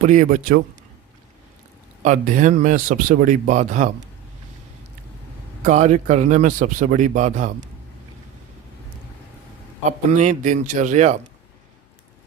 प्रिय बच्चों, अध्ययन में सबसे बड़ी बाधा, कार्य करने में सबसे बड़ी बाधा, अपनी दिनचर्या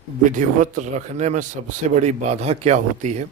विधिवत रखने में सबसे बड़ी बाधा क्या होती है?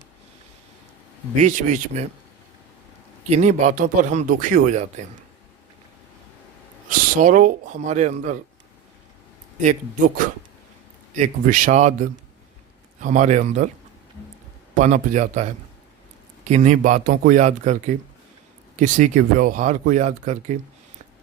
बीच बीच में किन्हीं बातों पर हम दुखी हो जाते हैं। सौरव हमारे अंदर एक दुख, एक विषाद हमारे अंदर पनप जाता है। किन्हीं बातों को याद करके, किसी के व्यवहार को याद करके,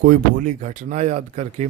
कोई भूली घटना याद करके,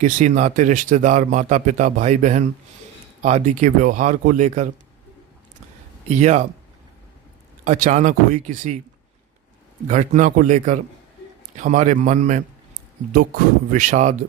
किसी नाते रिश्तेदार, माता पिता, भाई बहन आदि के व्यवहार को लेकर, या अचानक हुई किसी घटना को लेकर हमारे मन में दुख, विषाद,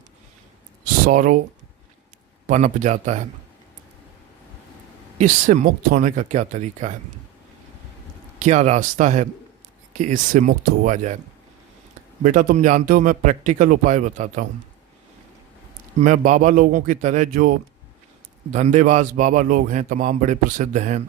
सौरव पनप जाता है। इससे मुक्त होने का क्या तरीका है? क्या रास्ता है कि इससे मुक्त हुआ जाए? बेटा, तुम जानते हो मैं प्रैक्टिकल उपाय बताता हूँ। मैं बाबा लोगों की तरह, जो धंधेबाज बाबा लोग हैं, तमाम बड़े प्रसिद्ध हैं,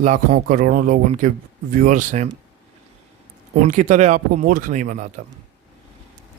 लाखों करोड़ों लोग उनके व्यूअर्स हैं, उनकी तरह आपको मूर्ख नहीं बनाता।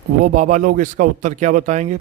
वो बाबा लोग इसका उत्तर क्या बताएंगे?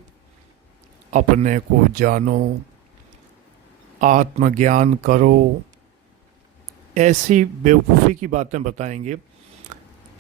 अपने को जानो, आत्मज्ञान करो, ऐसी बेवकूफ़ी की बातें बताएंगे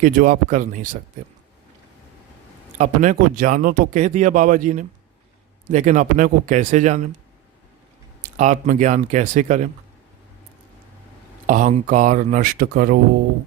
कि जो आप कर नहीं सकते। अपने को जानो तो कह दिया बाबा जी ने, लेकिन अपने को कैसे जानें? आत्मज्ञान कैसे करें? अहंकार नष्ट करो।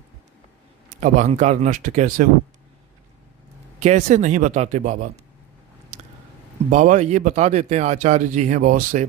अब अहंकार नष्ट कैसे हो? कैसे नहीं बताते बाबा। बाबा ये बता देते हैं, आचार्य जी हैं बहुत से,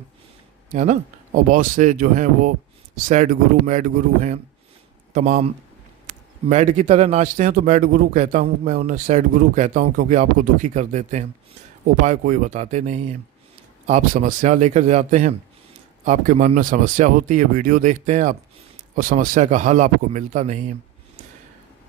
है ना, और बहुत से जो हैं वो सैड गुरु, मैड गुरु हैं। तमाम मैड की तरह नाचते हैं तो मैड गुरु कहता हूँ मैं, उन्हें सैड गुरु कहता हूँ, क्योंकि आपको दुखी कर देते हैं। उपाय कोई बताते नहीं हैं। आप समस्या लेकर जाते हैं, आपके मन में समस्या होती है, वीडियो देखते हैं आप, और समस्या का हल आपको मिलता नहीं है।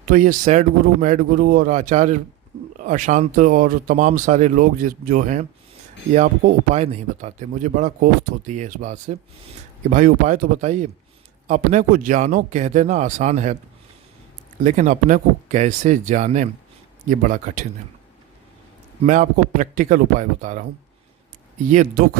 तो ये सैड गुरु, मैड गुरु और आचार्य, अशांत और तमाम सारे लोग जो हैं, ये आपको उपाय नहीं बताते। मुझे बड़ा कोफ्त होती है इस बात से कि भाई उपाय तो बताइए। अपने को जानो कह देना आसान है, लेकिन अपने को कैसे जाने, ये बड़ा कठिन है। मैं आपको प्रैक्टिकल उपाय बता रहा हूँ। ये दुख,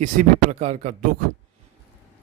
किसी भी प्रकार का दुख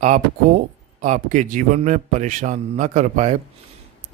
आपको आपके जीवन में परेशान न कर पाए,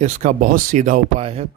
इसका बहुत सीधा उपाय है।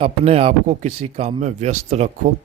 अपने आप को किसी काम में व्यस्त रखो,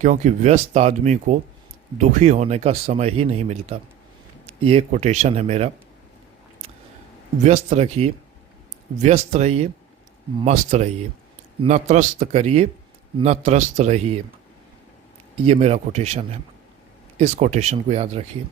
क्योंकि व्यस्त आदमी को दुखी होने का समय ही नहीं मिलता। ये कोटेशन है मेरा। व्यस्त रखिए, व्यस्त रहिए, मस्त रहिए, न त्रस्त करिए, न त्रस्त रहिए। ये मेरा कोटेशन है। इस कोटेशन को याद रखिए।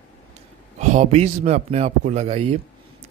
हॉबीज़ में अपने आप को लगाइए,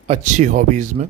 अच्छी हॉबीज़ में।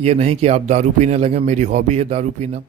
ये नहीं कि आप दारू पीने लगे, मेरी हॉबी है दारू पीना,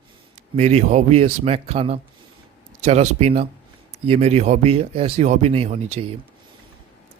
मेरी हॉबी है स्मैक खाना, चरस पीना, ये मेरी हॉबी है। ऐसी हॉबी नहीं होनी चाहिए।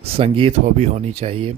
संगीत हॉबी होनी चाहिए,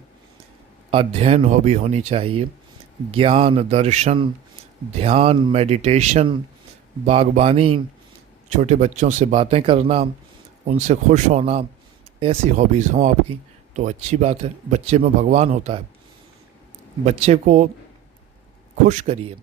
अध्ययन हॉबी होनी चाहिए, ज्ञान, दर्शन, ध्यान, मेडिटेशन, बागबानी, छोटे बच्चों से बातें करना, उनसे खुश होना, ऐसी हॉबीज़ हों आपकी तो अच्छी बात है। बच्चे में भगवान होता है। बच्चे को खुश करिए,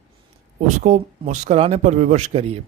उसको मुस्कराने पर विवश करिए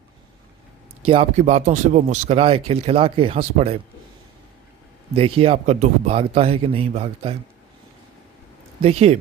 कि आपकी बातों से वो मुस्कराए, खिलखिला के हंस पड़े। देखिए आपका दुख भागता है कि नहीं भागता है। देखिए,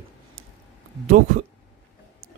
दुख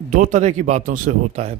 दो तरह की बातों से होता है।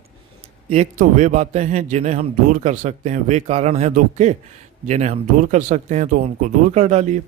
एक तो वे बातें हैं जिन्हें हम दूर कर सकते हैं, वे कारण हैं दुख के जिन्हें हम दूर कर सकते हैं, तो उनको दूर कर डालिए।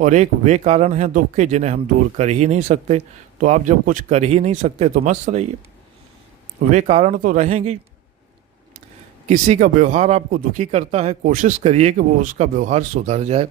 और एक वे कारण हैं दुख के जिन्हें हम दूर कर ही नहीं सकते, तो आप जब कुछ कर ही नहीं सकते तो मस्त रहिए। वे कारण तो रहेंगे। किसी का व्यवहार आपको दुखी करता है, कोशिश करिए कि वो उसका व्यवहार सुधर जाए।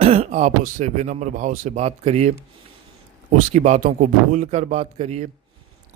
आप उससे विनम्र भाव से बात करिए, उसकी बातों को भूल कर बात करिए,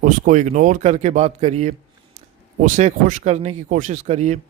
उसको इग्नोर करके बात करिए, उसे खुश करने की कोशिश करिए।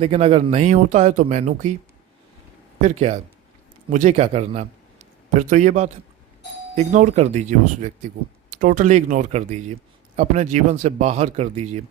लेकिन अगर नहीं होता है तो मैनू की, फिर क्या है, मुझे क्या करना? फिर तो ये बात है, इग्नोर कर दीजिए उस व्यक्ति को, टोटली इग्नोर कर दीजिए, अपने जीवन से बाहर कर दीजिए।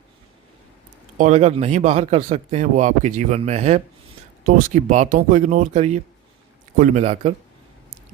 और अगर नहीं बाहर कर सकते हैं, वो आपके जीवन में है, तो उसकी बातों को इग्नोर करिए। कुल मिलाकर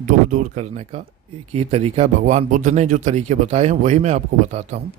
दुख दूर करने का एक ही तरीका है। भगवान बुद्ध ने जो तरीके बताए हैं वही मैं आपको बताता हूँ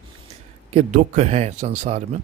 कि दुख है संसार में,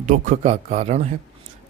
दुख का कारण है,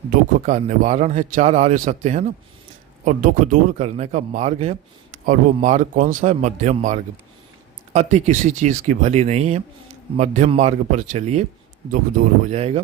दुख का निवारण है, 4 आर्य सत्य है ना, और दुख दूर करने का मार्ग है। और वो मार्ग कौन सा है? मध्यम मार्ग। अति किसी चीज़ की भली नहीं है, मध्यम मार्ग पर चलिए, दुख दूर हो जाएगा,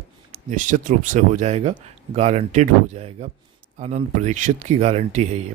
निश्चित रूप से हो जाएगा, गारंटेड हो जाएगा। आनंद परीक्षित की गारंटी है ये।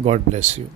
God bless you.